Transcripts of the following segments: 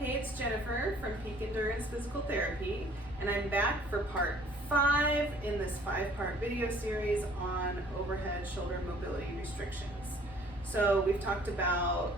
Hey, it's Jennifer from Peak Endurance Physical Therapy, and I'm back for part 5 in this 5-part video series on overhead shoulder mobility restrictions. So we've talked about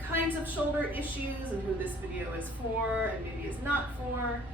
kinds of shoulder issues and who this video is for and maybe is not for.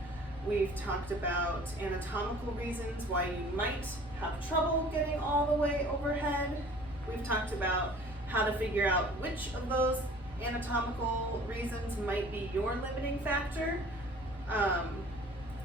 We've talked about anatomical reasons why you might have trouble getting all the way overhead. We've talked about how to figure out which of those anatomical reasons might be your limiting factor.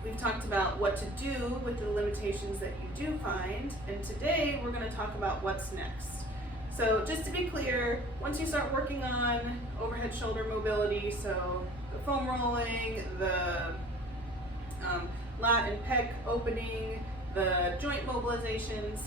We've talked about what to do with the limitations that you do find, and today we're going to talk about what's next. So just to be clear, once you start working on overhead shoulder mobility, so the foam rolling, the lat and pec opening, the joint mobilizations,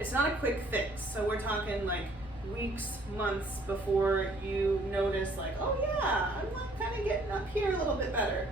it's not a quick fix. So we're talking like weeks, months before you notice like, oh yeah, I'm like kind of getting up here a little bit better.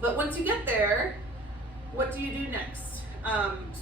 But once you get there, what do you do next?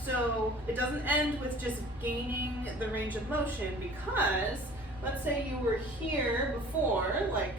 So it doesn't end with just gaining the range of motion, because let's say you were here before, like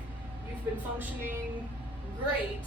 you've been functioning great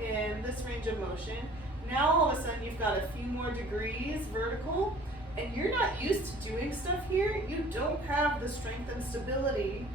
in this range of motion. Now all of a sudden you've got a few more degrees vertical, and you're not used to doing stuff here. You don't have the strength and stability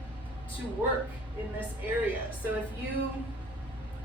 to work in this area. So if you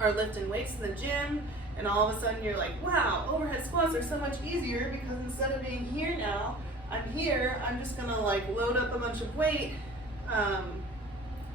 are lifting weights in the gym and all of a sudden you're like, wow, overhead squats are so much easier because instead of being here now, I'm here, I'm just gonna like load up a bunch of weight.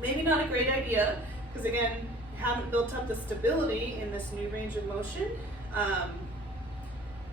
Maybe not a great idea, because again, you haven't built up the stability in this new range of motion.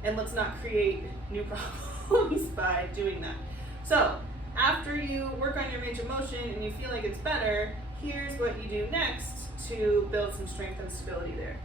And let's not create new problems by doing that. So after you work on your range of motion and you feel like it's better, here's what you do next to build some strength and stability there.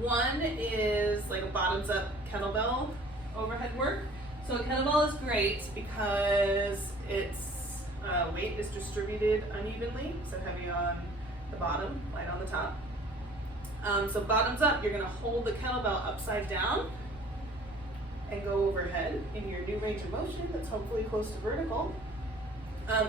One is like a bottoms up kettlebell overhead work. So a kettlebell is great because its weight is distributed unevenly, so heavy on the bottom, light on the top. So bottoms up, you're going to hold the kettlebell upside down and go overhead in your new range of motion that's hopefully close to vertical.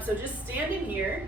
So just standing here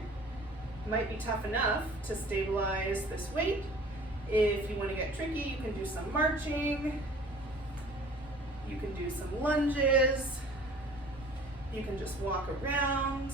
might be tough enough to stabilize this weight. If you want to get tricky, you can do some marching, you can do some lunges, you can just walk around,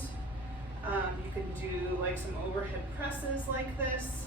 you can do like some overhead presses like this.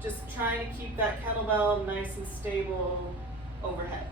Just trying to keep that kettlebell nice and stable overhead.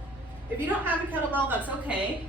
If you don't have a kettlebell, that's okay.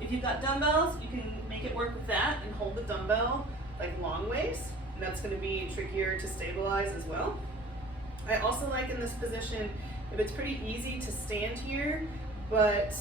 If you've got dumbbells, you can make it work with that and hold the dumbbell like long ways, and that's going to be trickier to stabilize as well. I also like in this position, if it's pretty easy to stand here, but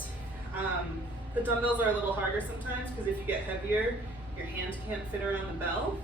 the dumbbells are a little harder sometimes, because if you get heavier, your hand can't fit around the bell.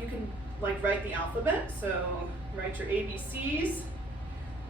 You can like write the alphabet, so write your ABCs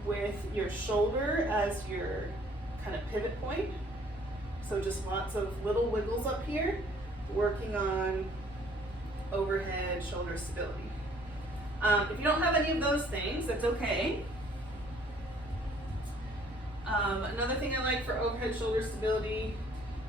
with your shoulder as your kind of pivot point. So just lots of little wiggles up here, working on overhead shoulder stability. If you don't have any of those things, that's okay. Another thing I like for overhead shoulder stability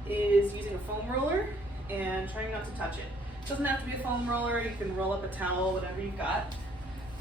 is using a foam roller and trying not to touch it. It doesn't have to be a foam roller, you can roll up a towel, whatever you've got.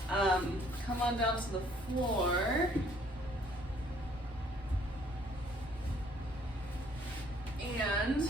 Come on down to the floor. And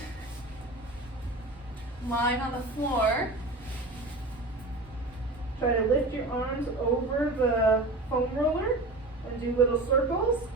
lying on the floor, try to lift your arms over the foam roller and do little circles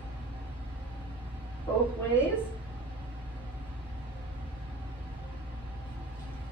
both ways.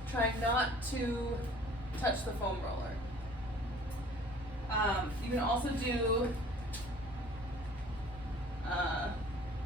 Try not to touch the foam roller. You can also do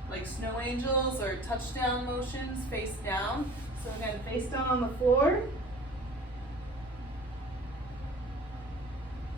like snow angels or touchdown motions face down. So again, face down on the floor.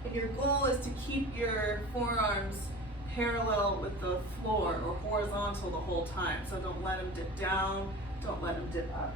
And your goal is to keep your forearms parallel with the floor or horizontal the whole time. So don't let them dip down, don't let them dip up.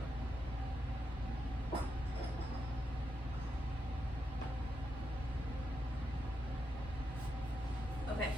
Okay,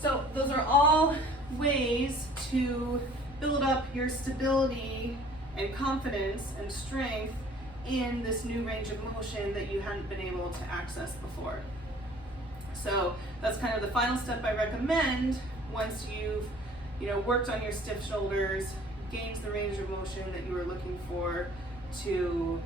so those are all ways to build up your stability and confidence and strength in this new range of motion that you hadn't been able to access before. So that's kind of the final step I recommend once you've worked on your stiff shoulders, gained the range of motion that you were looking for to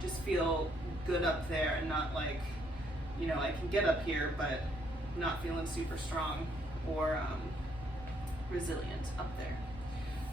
just feel good up there and not like, I can get up here but not feeling super strong or resilient up there.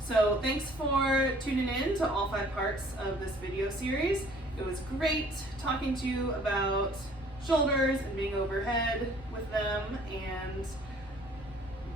So thanks for tuning in to all 5 parts of this video series. It was great talking to you about shoulders and being overhead with them, and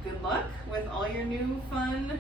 good luck with all your new fun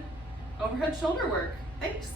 overhead shoulder work. Thanks.